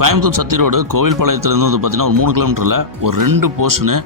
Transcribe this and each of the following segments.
கோயம்புத்தூர் சத்தி road கோவில்பாளையத்துலேருந்து வந்து பார்த்திங்கன்னா ஒரு 3 கிலோமீட்டரில் ஒரு 2 போர்ஷனு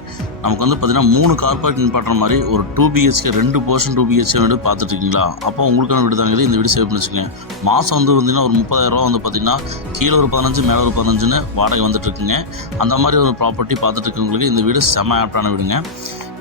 நமக்கு வந்து பார்த்திங்கன்னா 3 கார் பார்க்கிங் பண்ணுற மாதிரி ஒரு 2 BHK 2 போர்ஷன் 2 BHK வீடு பார்த்துட்ருக்கீங்களா? அப்போ உங்களுக்கான வீடு தாங்க இந்த வீடு சேவ் பண்ணி வச்சுக்கோங்க. மாதம் வந்து பார்த்திங்கன்னா ஒரு 30,000 ரூபா வந்து பார்த்திங்கன்னா கீழே ஒரு 15 மேலே ஒரு 15ன்னு வாடகை வந்துட்டுருக்குங்க. அந்த மாதிரி ஒரு ப்ராப்பர்ட்டி பார்த்துட்டு இருக்கவங்களுக்கு இந்த வீடு செம்ம ஆப்டான வீடுங்க.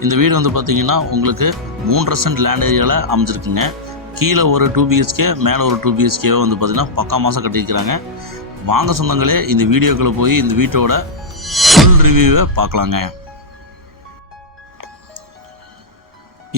இந்த வீடு வந்து பார்த்திங்கன்னா உங்களுக்கு 3.5 சென்ட் லேண்ட் ஏரியாவில் அமைஞ்சிருக்குங்க. கீழே ஒரு 2 BHK மேலே ஒரு 2 BHK வந்து பார்த்திங்கன்னா பக்கா மாதம் கட்டியிருக்கிறாங்க. வாங்க சொந்தங்களே, இந்த வீடியோக்குள்ளே போய் இந்த வீட்டோட ஃபுல் ரிவ்யூவை பார்க்கலாங்க.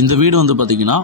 இந்த வீடு வந்து பார்த்திங்கன்னா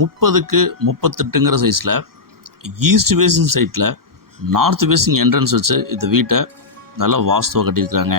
30க்கு 38ங்கிற சைஸில் ஈஸ்ட் ஃபேஸிங் சைட்டில் நார்த் ஃபேஸிங் என்ட்ரன்ஸ் வச்சு இந்த வீட்டை நல்லா வாஸ்துவாக கட்டியிருக்கிறாங்க.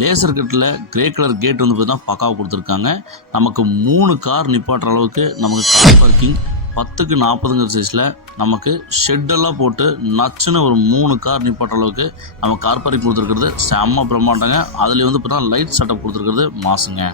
லேசர் கட்டில் கிரே கலர் கேட் வந்து பார்த்திங்கன்னா பக்காவாக கொடுத்துருக்காங்க. நமக்கு 3 கார் நிப்பாட்டுற அளவுக்கு நமக்கு கார் பார்க்கிங் 10க்கு 40ங்கிற சைஸில் நமக்கு ஷெட்டெல்லாம் போட்டு நச்சுன்னு ஒரு 3 கார் நிப்பாட்டுற அளவுக்கு நம்ம கார் பார்க்கிங் கொடுத்துருக்கிறது செம்ம பிரம்மாண்டங்க. அதுலேயும் வந்து பார்த்தீங்கன்னா லைட் செட்டப் கொடுத்துருக்கிறது மாசுங்க.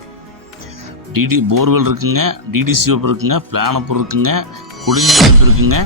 டிடி போர்வெல் இருக்குங்க, டிடிசிஓப் இருக்குங்க, பிளானப் இருக்குங்க, குடிநீர் இருக்குங்க.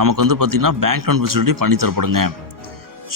நமக்கு வந்து பார்த்திங்கன்னா பேங்க் லோன் ஃபெசிலிட்டி பண்ணி தரப்படுங்க.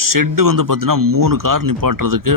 ஷெட்டு வந்து பார்த்திங்கன்னா 3 கார் நிப்பாட்டுறதுக்கு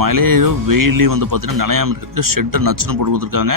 மழையோ வெயிலையும் வந்து பார்த்திங்கன்னா நிலையாமல் இருக்கிறதுக்கு ஷெட்டை நச்சுன்னு போட்டு கொடுத்துருக்காங்க.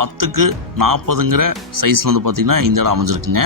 10க்கு 40ங்கிற சைஸில் வந்து பார்த்திங்கன்னா இந்த இடம் அமைஞ்சிருக்குங்க.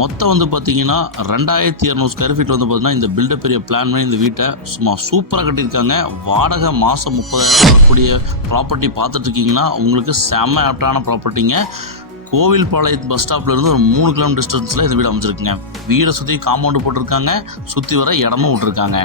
மொத்தம் வந்து பார்த்திங்கன்னா 2200 ஸ்கொயர் ஃபீட் வந்து பார்த்திங்கன்னா இந்த பில்டப் பெரிய பிளான் பண்ணி இந்த வீட்டை சும்மா சூப்பராக கட்டியிருக்காங்க. வாடகை மாதம் 30,000 வரக்கூடிய ப்ராப்பர்ட்டி பார்த்துட்ருக்கீங்கன்னா உங்களுக்கு செம்ம ஆப்டான ப்ராப்பர்ட்டிங்க. கோவில்பாளையம் பஸ் ஸ்டாப்லேருந்து ஒரு 3 கிலோமீட்டர் டிஸ்டன்ஸில் இந்த வீடு அமைஞ்சிருக்குங்க. வீடை சுற்றி காம்பவுண்டு போட்டிருக்காங்க, சுற்றி வர இடமும் விட்டுருக்காங்க.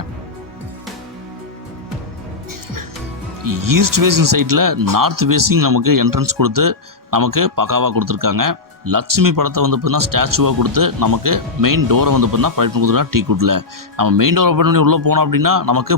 ஈஸ்ட் ஃபேஸிங் சைட்டில் நார்த் ஃபேஸிங் நமக்கு என்ட்ரன்ஸ் கொடுத்து நமக்கு பக்காவாக கொடுத்துருக்காங்க. லட்சுமி படத்தை வந்து பார்த்தீங்கன்னா ஸ்டாச்சுவாக கொடுத்து நமக்கு மெயின் டோரை வந்து பார்த்தீங்கன்னா ப்ரொவைட் பண்ணி கொடுத்துருக்காங்க. டீ குட்டில் நம்ம மெயின் டோரை ஓப்பன் பண்ணி உள்ளே போனோம் அப்படின்னா நமக்கு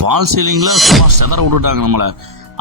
ஃபால் சீலிங்கில் சும்மா செதற விட்டுட்டாங்க நம்மளை.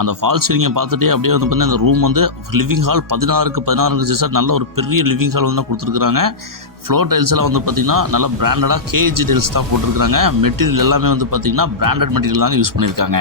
அந்த ஃபால் சீலிங்கை பார்த்துட்டே அப்படியே வந்து பார்த்தீங்கன்னா இந்த ரூம் வந்து லிவிங் ஹால் 16க்கு 16 சைஸாக நல்ல ஒரு பெரிய லிவிங் ஹால் வந்து கொடுத்துருக்குறாங்க. ஃப்ளோர் டைல்ஸ் எல்லாம் வந்து பார்த்திங்கன்னா நல்லா பிராண்டடாக கேஜி டைல்ஸ் தான் போட்டிருக்கிறாங்க. மெட்டீரியல் எல்லாமே வந்து பார்த்திங்கன்னா பிராண்டட் மெட்டீரியல் தாங்க யூஸ் பண்ணியிருக்காங்க.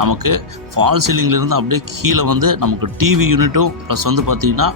நமக்கு ஃபால் சீலிங்லேருந்து அப்படியே கீழே வந்து நமக்கு டிவி யூனிட்டும் ப்ளஸ் வந்து பார்த்திங்கன்னா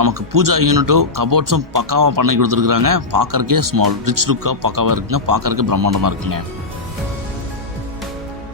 நமக்கு பூஜா யூனிட்டும் கபோர்ட்ஸும் பக்காவாக பண்ணி கொடுத்துருக்குறாங்க. பார்க்குறக்கே ஸ்மால் ரிச் லுக்காக பக்காவாக இருக்குங்க. பார்க்குறக்கு பிரம்மாண்டமாக இருக்குங்க.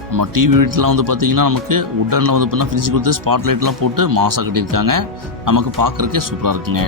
நம்ம டிவி யூனிட்லாம் வந்து பார்த்திங்கன்னா நமக்கு உட்டனில் வந்து பார்த்தீங்கன்னா ஃபினிஷிங் கொடுத்து ஸ்பாட் லைட்லாம் போட்டு மாசாக கட்டியிருக்காங்க. நமக்கு பார்க்குறக்கே சூப்பராக இருக்குங்க.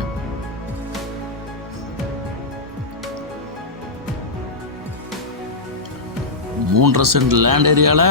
மூன்றரை சென்ட் லேண்ட் ஏரியாவில்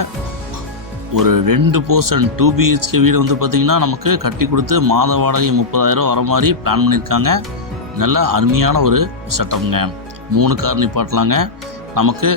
ஒரு 2 போர்ஷன் 2 BHK வீடு வந்து பார்த்திங்கன்னா நமக்கு கட்டி கொடுத்து மாத வாடகை 30,000 வர மாதிரி பிளான் பண்ணியிருக்காங்க. நல்ல அருமையான ஒரு செட்டப்புங்க. 3 கார் நிப்பாட்டலாங்க. நமக்கு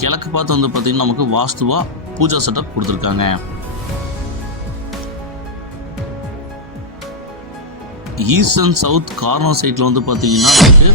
கிழக்கு பார்த்து வந்து பார்த்திங்கன்னா நமக்கு வாஸ்துவாக பூஜா செட்டப் கொடுத்துருக்காங்க. ஈஸ்ட் அண்ட் சவுத் கார்னர் சைட்டில் வந்து பார்த்திங்கன்னா நமக்கு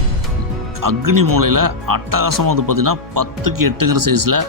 அக்னி மூலையில் அட்டகாசமாக வந்து பார்த்திங்கன்னா 10க்கு 8ங்கிற சைஸில்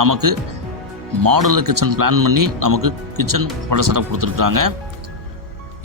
நமக்கு மாடுலர் கிச்சன் பிளான் பண்ணி நமக்கு கிச்சன் பட செட்டப் கொடுத்துருக்காங்க.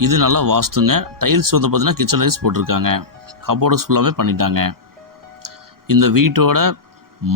இது நல்லா வாஸ்துங்க. டைல்ஸ் வந்து பார்த்திங்கன்னா கிச்சன் டைல்ஸ் போட்டிருக்காங்க. கபோர்ட்ஸ் ஃபுல்லாகவே பண்ணிட்டாங்க. இந்த வீட்டோட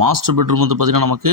மாஸ்டர் பெட்ரூம் வந்து பார்த்திங்கன்னா நமக்கு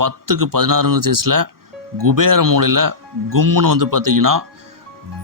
10க்கு 16 சைஸில் குபேர மூலையில் கும்முன்னு வந்து பார்த்திங்கன்னா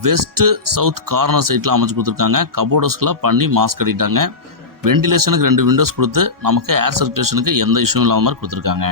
வெஸ்ட்டு சவுத் கார்னர் சைட்டில் அமைச்சு கொடுத்துருக்காங்க. கபோர்ட்ஸ்லாம் பண்ணி மாஸ்க் கட்டிட்டாங்க. வெண்டிலேஷனுக்கு 2 விண்டோஸ் கொடுத்து நமக்கு ஏர் சர்க்குலேஷனுக்கு எந்த இஷ்யூவும் இல்லாத மாதிரி கொடுத்துருக்காங்க.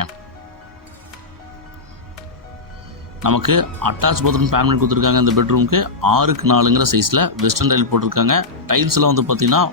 நமக்கு அட்டாச் பாத்ரூம் பிளான் பண்ணி கொடுத்துருக்காங்க. இந்த பெட்ரூமுக்கு 6க்கு 4ங்கிற சைஸில் வெஸ்டர்ன் டைல் போட்டிருக்காங்க. டைல்ஸ்லாம் வந்து பார்த்திங்கன்னா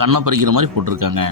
கண்ணை பறிக்கிற மாதிரி போட்டிருக்காங்க.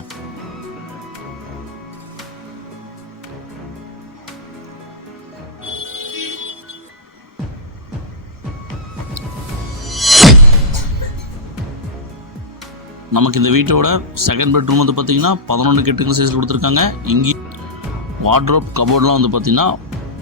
நமக்கு இந்த வீட்டோட செகண்ட் பெட்ரூம் வந்து பார்த்திங்கன்னா 11க்கு 8ங்கிற சைஸில் கொடுத்துருக்காங்க. இங்கே வார்ட்ரோப் கபோர்ட்லாம் வந்து பார்த்திங்கன்னா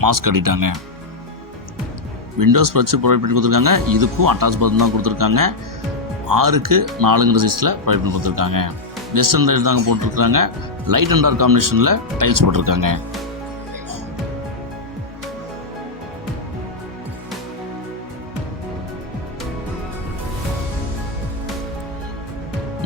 மாஸ்க் கட்டிட்டாங்க. விண்டோஸ் வச்சு ப்ரொவைட் பண்ணி கொடுத்துருக்காங்க. இதுக்கும் அட்டாச் பாத்ரூம் தான் கொடுத்துருக்காங்க. 6க்கு 4ங்கிற சைஸில் ப்ரொவைட் பண்ணி கொடுத்துருக்காங்க. வெஸ்டர்ன் டைல் தாங்க போட்டிருக்காங்க. லைட் அண்ட் டார்க் காம்பினேஷனில் டைல்ஸ் போட்டிருக்காங்க.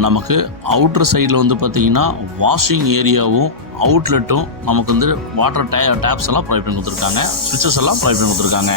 நமக்கு அவுட்டர் சைடில் வந்து பார்த்திங்கன்னா வாஷிங் ஏரியாவும் அவுட்லெட்டும் நமக்கு வந்து வாட்டர் டேப்ஸ் எல்லாம் ப்ரொவைட் பண்ணி கொடுத்துருக்காங்க. ஸ்விட்சஸ் எல்லாம் ப்ரொவைட் பண்ணி கொடுத்துருக்காங்க.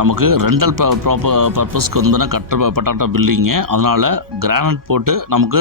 நமக்கு ரெண்டல் பர்பஸ்க்கு வந்து கட்டப்பட்ட பில்டிங்கு. அதனால் கிரானைட் போட்டு நமக்கு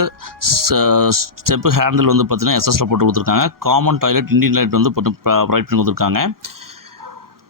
ஸ்டெப்பு ஹேண்டில் வந்து பார்த்திங்கன்னா எஸ்எஸ்ல போட்டு கொடுத்துருக்காங்க. காமன் டாய்லெட் இண்டியன் லைட் வந்து போட்டு ப்ரொவைட் பண்ணி கொடுத்துருக்காங்க.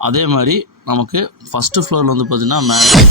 அதே மாதிரி நமக்கு ஃபஸ்ட்டு ஃப்ளோரில் வந்து பார்த்திங்கன்னா மேலே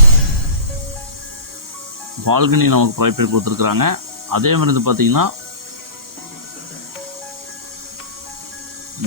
பால்கனி நமக்கு ப்ரொவைட் பண்ணி கொடுத்துருக்குறாங்க. அதே மாதிரி வந்து பார்த்திங்கன்னா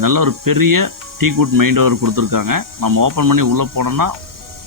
நல்ல ஒரு பெரிய டீக்குட் மெயின் டோர் கொடுத்துருக்காங்க. நம்ம ஓப்பன் பண்ணி உள்ளே போனோம்னா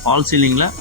ஃபால் சீலிங்கில்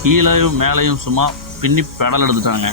கீழேயும் மேலேயும் சும்மா பின்னி பெடல் எடுத்துட்டாங்க.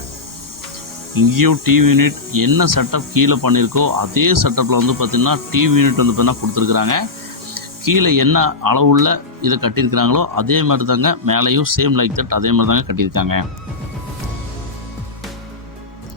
இங்கேயும் டிவி யூனிட் என்ன செட்டப் கீழே பண்ணியிருக்கோ அதே செட்டப்பில் வந்து பார்த்திங்கன்னா டிவி யூனிட் வந்து பார்த்தீங்கன்னா கொடுத்துருக்குறாங்க. கீழே என்ன அளவுள்ள இதை கட்டியிருக்கிறாங்களோ அதே மாதிரி தாங்க மேலேயும் சேம் லைக் தட் அதே மாதிரி தாங்க கட்டியிருக்காங்க.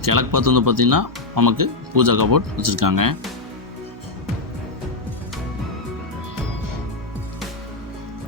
கிழக்கு பார்த்து வந்து பார்த்திங்கன்னா நமக்கு பூஜா கபோர்ட் வச்சுருக்காங்க.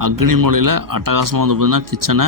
அக்னி மூலையில் அட்டகாசமாக வந்து பார்த்திங்கன்னா கிச்சனை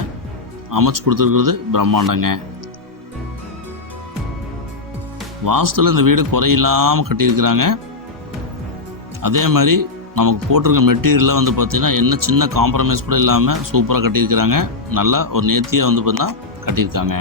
அமைச்சு கொடுத்துருக்குறது பிரம்மாண்டங்க. வாஸ்துவில் இந்த வீடு குறையில்லாமல் கட்டியிருக்கிறாங்க. அதே மாதிரி நமக்கு போட்டிருக்க மெட்டீரியலில் வந்து பார்த்திங்கன்னா என்ன சின்ன காம்ப்ரமைஸ் கூட இல்லாமல் சூப்பராக கட்டியிருக்கிறாங்க. நல்லா ஒரு நேர்த்தியாக வந்து பார்த்திங்கன்னா கட்டியிருக்காங்க.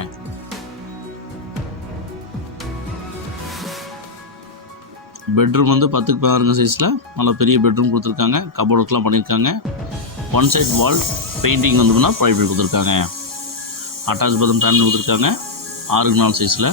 பெட்ரூம் வந்து 10க்கு 16 சைஸில் நல்ல பெரிய பெட்ரூம் கொடுத்துருக்காங்க. கபோர்ட் ஒர்க்லாம் பண்ணியிருக்காங்க. ஒன் சைட் வால் பெயிண்டிங் வந்து ப்ரொவைட் பண்ணி கொடுத்துருக்காங்க. அட்டாச் பாத்ரூம் டைம் கொடுத்துருக்காங்க. 6க்கு 4 சைஸில்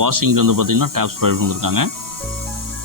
வாஷிங் வந்து பார்த்திங்கன்னா டேப்ஸ் ப்ரொவைட் பண்ணியிருக்காங்க.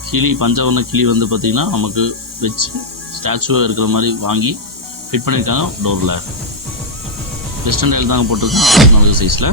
கிளி பஞ்சவர்ண கிளி வந்து பார்த்திங்கன்னா நமக்கு வச்சு ஸ்டாச்சுவாக இருக்கிற மாதிரி வாங்கி ஃபிட் பண்ணியிருக்காங்க. டோரில் வெஸ்டர்ன் டைல் தாங்க போட்டிருக்காங்க. 6க்கு 4 சைஸில்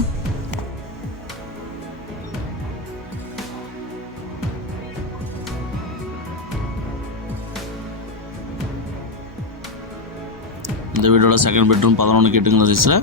இந்த வீட்டோட செகண்ட் பெட்ரூம் 11க்கு 8 சைஸில்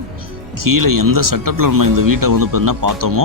கீழே எந்த செட்டப்பில் நம்ம இந்த வீட்டை வந்து பார்த்திங்கன்னா பார்த்தோமோ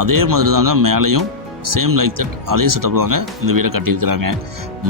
அதே மாதிரி தாங்க மேலேயும் சேம் லைக் தட் அதே செட்டப் தாங்க இந்த வீடை கட்டியிருக்கிறாங்க.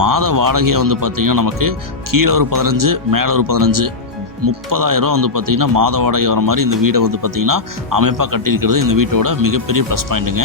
மாத வாடகையை வந்து பார்த்திங்கன்னா நமக்கு கீழே ஒரு 15 மேலே ஒரு 15 30,000 வந்து பார்த்திங்கன்னா மாத வாடகை வர மாதிரி இந்த வீடை வந்து பார்த்திங்கன்னா அமைப்பாக கட்டியிருக்கிறது இந்த வீட்டோட மிகப்பெரிய ப்ளஸ் பாயிண்ட்டுங்க.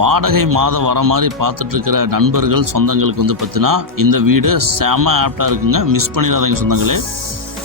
வாடகை மாதம் வர மாதிரி பார்த்துட்ருக்கிற நண்பர்கள் சொந்தங்களுக்கு வந்து பார்த்திங்கன்னா இந்த வீடு செம ஆப்டாக இருக்குங்க. மிஸ் பண்ணிடாதீங்க சொந்தங்களே.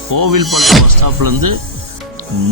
கோவில்பட்டி பஸ் ஸ்டாப்லேருந்து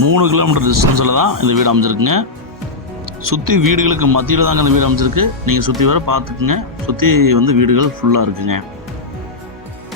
3 கிலோமீட்டர் டிஸ்டன்ஸில் தான் இந்த வீடு அமைஞ்சிருக்குங்க. சுற்றி வீடுகளுக்கு மத்தியில் தாங்க இந்த வீடு அமைஞ்சிருக்கு. நீங்கள் சுற்றி வர பார்த்துக்குங்க. சுற்றி வந்து வீடுகள் ஃபுல்லாக இருக்குங்க.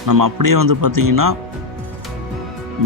நம்ம அப்படியே வந்து பார்த்திங்கன்னா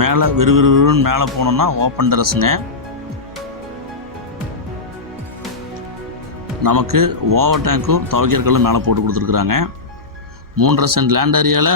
மேலே விறுவிறுன்னு மேலே போனோம்னா ஓப்பன் டெரஸுங்க. நமக்கு ஓவர் டேங்க்கும் துவைக்கிறக்கெல்லாம் மேலே போட்டு கொடுத்துருக்குறாங்க. 3.5 சென்ட் லேண்ட் ஏரியாவில்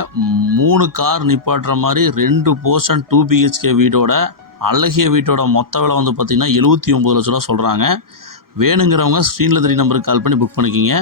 3 கார் நிப்பாட்டுற மாதிரி 2 போர்ஷன் 2 BHK வீடோட அழகிய வீட்டோட மொத்த விலை வந்து பார்த்திங்கன்னா 79 லட்ச ரூபா சொல்கிறாங்க. வேணுங்கிறவங்க ஸ்க்ரீனில் 3 நம்பருக்கு கால் பண்ணி புக் பண்ணிக்கிங்க.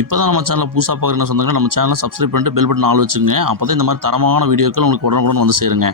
இப்போ தான் நம்ம சேனலில் புதுசாக பார்க்குற சொந்தங்கள் நம்ம சேனலை சப்ஸ்கிரைப் பண்ணிட்டு பெல் பட்டன் ஆல் வச்சுங்க. அப்போ தான் இந்த மாதிரி தரமான வீடியோக்கள் உங்களுக்கு உடனுக்குடன் வந்து சேருங்க.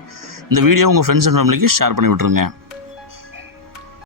இந்த வீடியோ உங்கள் ஃப்ரெண்ட்ஸ் அண்ட் ஃபேமிலிக்கு ஷேர் பண்ணி விட்ருங்க.